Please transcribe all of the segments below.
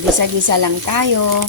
gisa-gisa lang tayo.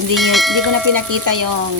Hindi ko na pinakita yung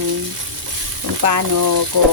kung paano ko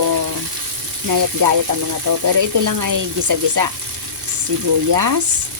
nayat-gayat ang mga to. Pero ito lang ay gisa-gisa. Sibuyas,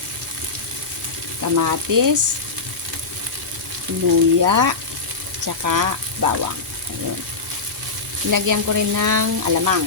kamatis, luya, tsaka bawang. Ayun. Nilagyan ko rin ng alamang.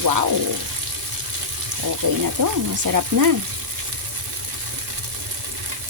Wow! Okay na to. Masarap na.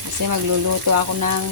Kasi magluluto ako ng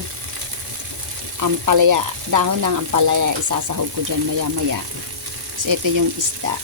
ampalaya. Dahon ng ampalaya. Isasahog ko dyan maya-maya. Kasi ito yung isda.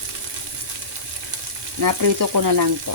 Naprito ko na lang to.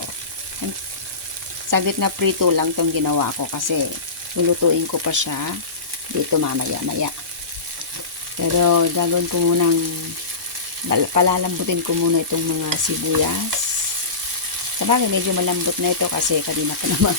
Saglit na prito lang tong ginawa ko. Kasi lulutuin ko pa siya dito mamaya-maya. Pero gagawin ko munang palalambutin ko muna itong mga sibuyas. Sabagay, medyo malambot na ito kasi kanina pa naman.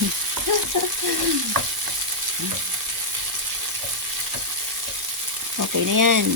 Okay na yan.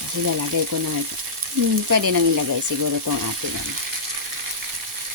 Kasi lalagay ko na ito. Pwede nang ilagay siguro itong ating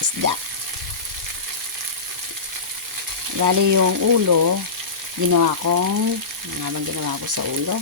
isda. Bali yung ulo, ginawa ko sa ulo?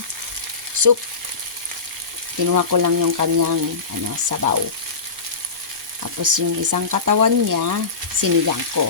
Soup. Kinuha ko lang yung kanyang sabaw. Tapos yung isang katawan niya, sinigang ko.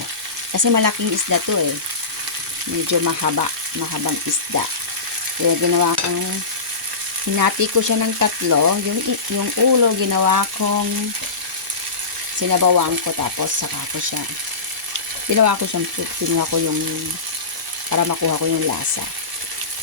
Kasi malaking isda to eh. Medyo mahabang isda. Kaya ginawa kong, hinati ko siya ng tatlo. Yung ulo, ginawa kong sinabawang ko tapos saka ko siya. Ginawa ko siyang soup. Ginawa ko yung, para makuha ko yung lasa.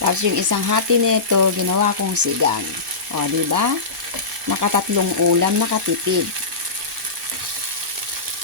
Tapos yung isang hati nito, ginawa kong sigang. O, diba? Nakatatlong ulam, nakatipid.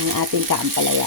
Ang ating kaampalaya.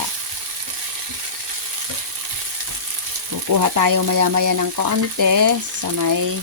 Kukuha tayo maya-maya ng konti sa may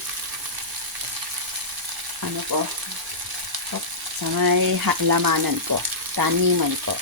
sa may lamanan ko, taniman ko.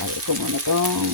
Lagay ko muna itong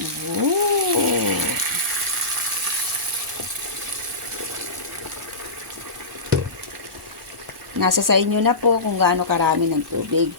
nasa sa inyo na po kung gaano karami ng tubig.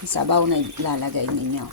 Sabaw na ilalagay ninyo.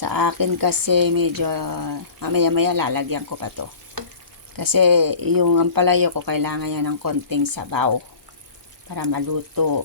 Sa akin kasi medyo maya-maya lalagyan ko pa to. Kasi yung ampalaya ko kailangan yan ng konting sabaw para maluto.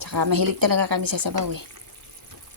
Tsaka mahilig talaga kami sa sabaw eh.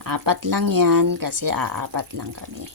4 lang yan kasi 4 lang kami.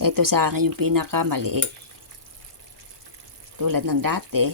Ito sa akin yung pinakamaliit. Tulad ng dati.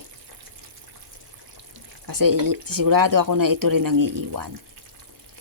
Kasi sigurado ako na ito rin ang iiwan.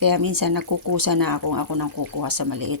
Kaya minsan nagkukusa na ako nang kukuha sa maliit.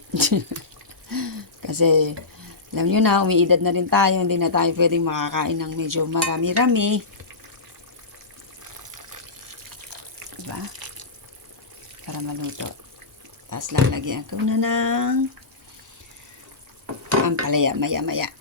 Kasi alam nyo na, umiidad na rin tayo. Hindi na tayo pwedeng makakain ng medyo marami-rami. Diba? Para maluto. Tapos lalagyan ko na ng ampalaya maya-maya.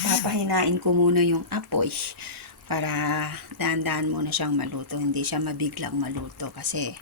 Papahinain ko muna yung apoy para dahan-dahan muna siyang maluto. Hindi siya mabiglang maluto kasi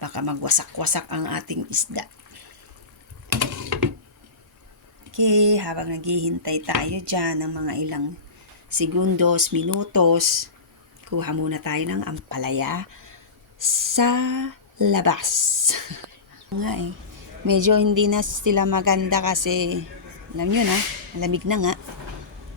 baka magwasak-wasak ang ating isda. Okay, habang naghihintay tayo dyan ng mga ilang segundos, minutos, kuha muna tayo ng ampalaya sa labas. Nga eh. Medyo hindi na sila maganda kasi alam nyo na, malamig na nga.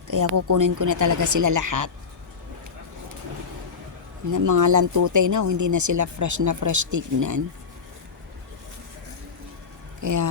Kaya kukunin ko na talaga sila lahat. Mga lantutay na, hindi na sila fresh tignan. Kaya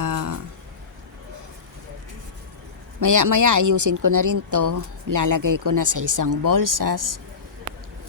maya-maya ayusin ko na rin to. Ilalagay ko na sa isang bolsas,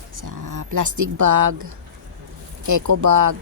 sa plastic bag, eco bag,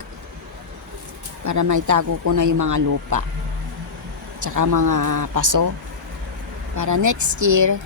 para maitago ko na yung mga lupa. Tsaka mga paso. Para next year,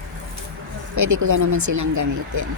pwede ko na naman silang gamitin.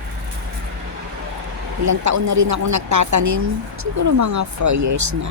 Ilang taon na rin ako nagtatanim. Siguro mga 4 years na.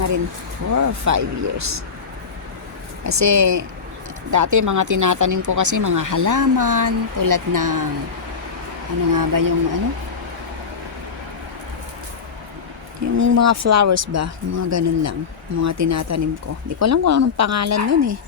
Na rin 4 or 5 years. Kasi dati mga tinatanim ko kasi mga halaman. Tulad ng yung mga flowers ba? Yung mga ganun lang. Yung mga tinatanim ko. Hindi ko alam kung anong pangalan nun eh.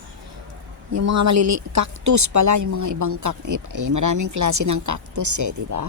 Yung mga cactus pala. Yung mga ibang cactus. Maraming klase ng cactus eh, di ba?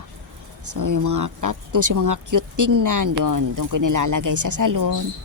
So, yung mga cactus, yung mga cute tingnan, doon ko nilalagay sa salon.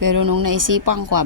Pero nung naisipan ko,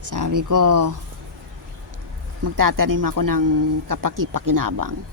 sabi ko, magtatanim ako ng kapaki-pakinabang.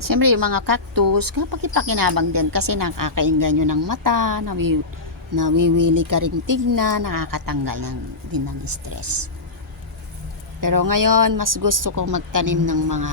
Siyempre, yung mga cactus, kapaki-pakinabang din kasi nakakainggan nyo ng mata, nawiwili ka rin tignan, nakakatanggal din ng stress. Pero ngayon, mas gusto kong magtanim ng mga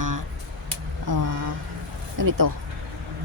ganito,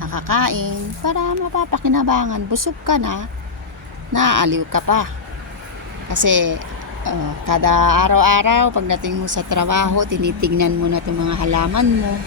nakakain, para mapapakinabangan. Busog ka na, naaaliw ka pa. Kasi, kada araw-araw, pagdating mo sa trabaho, tinitignan mo na itong mga halaman mo,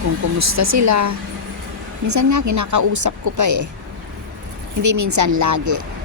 kung kumusta sila. Minsan nga, kinakausap ko pa eh. Hindi minsan, lagi.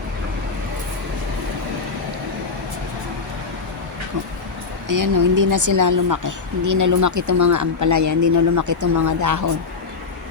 Ayan o, hindi na sila lumaki. Hindi na lumaki itong mga ampalaya, hindi na lumaki itong mga dahon.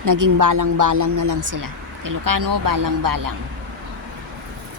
Naging balang-balang na lang sila. Ilocano, balang-balang.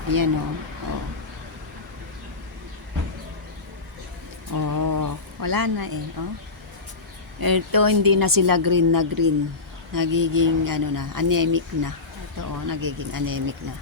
Ayan o. Wala na eh. Ito, hindi na sila green na green. Nagiging, anemic na. Ito nagiging anemic na.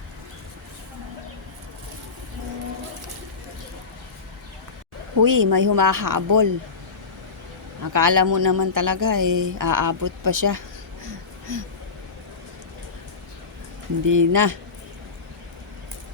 Uy, may humahabol. Akala mo naman talaga aabot pa siya. Hindi na.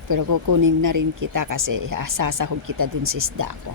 Pero kukunin na rin kita kasi sasahog kita dun sa isda ko.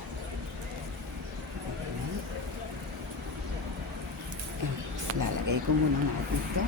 Lalagay ko muna nga dito.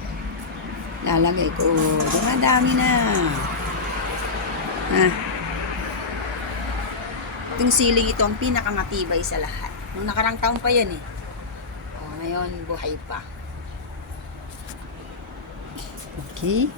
Lalagay ko. Dumadami na. Itong siling ito ang pinakamatibay sa lahat. Nung nakarang taon pa yan eh. Ngayon, buhay pa. Okay.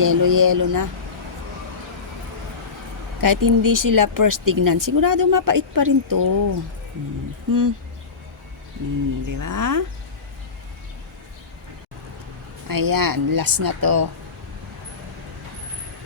Yelo-yelo na. Kahit hindi sila first tignan, sigurado mapait pa rin to. Di ba? Ayan, last na to.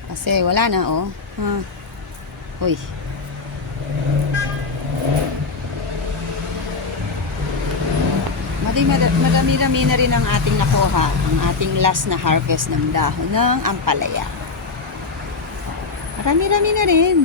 Kasi wala na Uy. Madami-dami na rin ang ating nakuha. Ang ating last na harvest ng dahon ng ampalaya. Marami-rami na rin.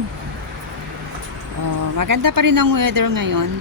Maganda pa rin ang weather ngayon.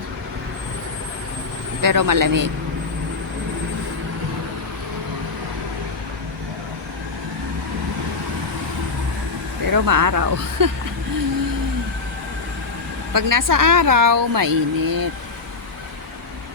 Pero malamig. Pero maaraw. Pag nasa araw, mainit.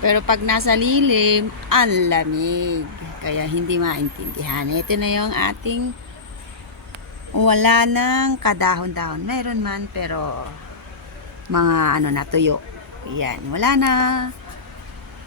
Pero pag nasa lilim, ang lamig. Kaya hindi maintindihan. Ito na yung ating wala nang kadahon-dahon. Meron man, pero mga natuyo. Yan, wala na.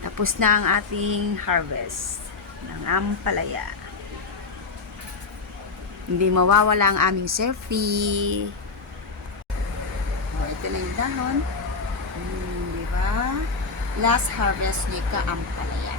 Tapos na ang ating harvest ng ampalaya. Hindi mawawala ang aming selfie. Ito na yung dahon. Diba? Last harvest ni ka-ampalaya.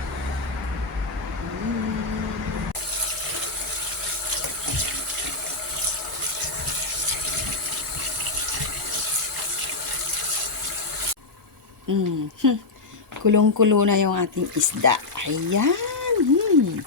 Kulong-kulo na yung ating isda. Ayan.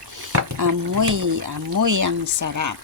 Amoy ang sarap.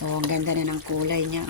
Ang ganda na ng kulay niya,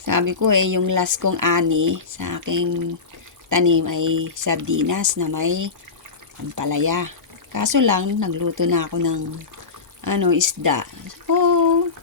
Sabi ko yung last kong ani sa aking tanim ay sardinas na may ampalaya. Kaso lang, nagluto na ako ng isda.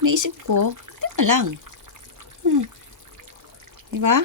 Naisip ko, teka lang. Diba?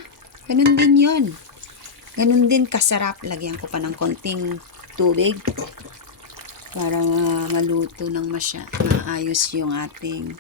Ganun din yun. Ganun din kasarap. Lagyan ko pa ng konting tubig para maluto ng maayos yung ating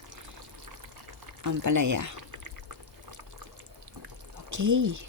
ampalaya. Okay.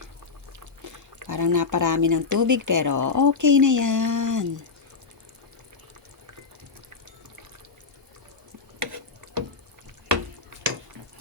Parang naparami ng tubig pero okay na yan.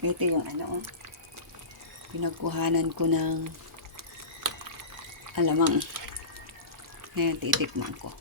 Ito yung pinagkuhanan ko ng alamang. Ngayon, titikman ko.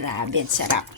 Grabe, ang sarap.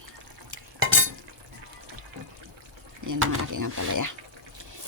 Yan ang aking ampalaya.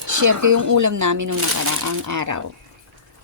Share ko yung ulam namin nung nakaraang araw.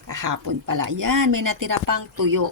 Kahapon pala. Yan, may natira pang tuyo.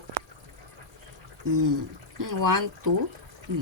1, 2, 3.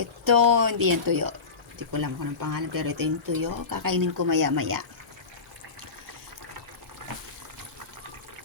Ito, hindi yan tuyo. Hindi ko alam kung anong pangalan, pero ito yung tuyo. Kakainin ko maya-maya.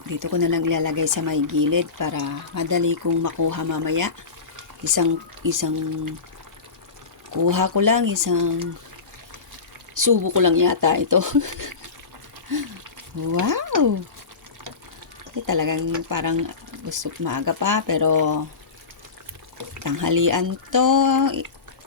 Dito ko na lang ilalagay sa may gilid para madali kong makuha mamaya. Isang kuha ko lang, isang subo ko lang yata ito. Wow! Talagang parang gusto maaga pa, pero tanghalian to.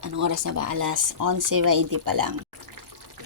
Anong oras na ba? Alas 11:20 pa lang.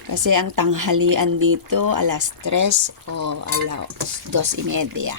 Kasi ang tanghalian dito, alas 3 o alas 2:30.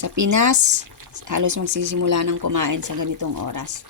Sa Pinas, halos magsisimula ng kumain sa ganitong oras.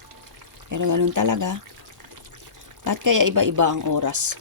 Pero ganun talaga. Ba't kaya iba-iba ang oras?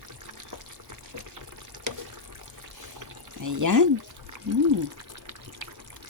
Ayan.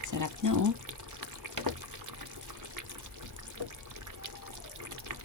Sarap na, oh.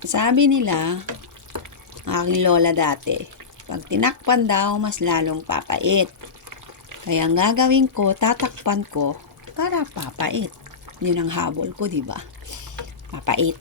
Sabi nila, aking lola dati, pag tinakpan daw, mas lalong papait. Kaya ang gagawin ko, tatakpan ko para papait. Yun ang habol ko, di ba? Papait.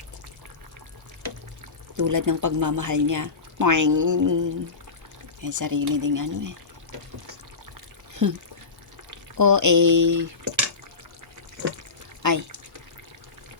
Tulad ng pagmamahal niya. Poing! May sarili ding ano eh. Ay,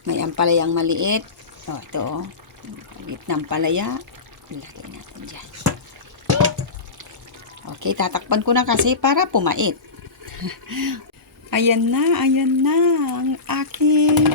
may ampalayang maliit. Ito. Maliit na ampalaya. Ilagay natin dyan. Okay, tatakpan ko na kasi para pumait. Ayan na ang aking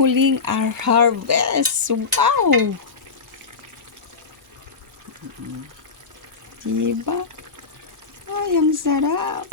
huling harvest. Wow! Diba? Ay, ang sarap.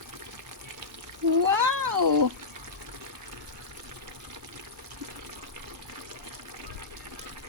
Wow!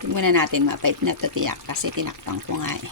Tingnan na natin, mapait na ito tiyak kasi tinakpang ko nga eh.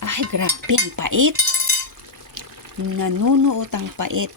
Ay, grabe, ang pait. Nanunuot ang pait.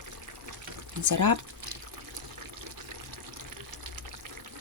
Ang sarap.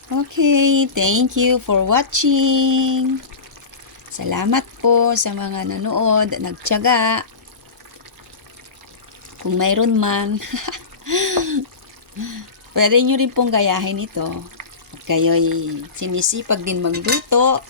Okay, thank you for watching. Salamat po sa mga nanood, nagtiyaga. Kung mayroon man, pwede nyo rin pong gayahin ito. At kayo'y sinisipag din magluto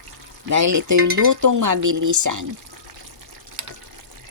dahil ito'y lutong mabilisan.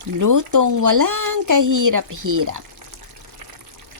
Lutong walang kahirap-hirap.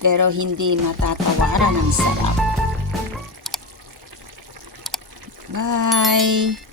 Pero hindi matatawaran ng sarap. Bye!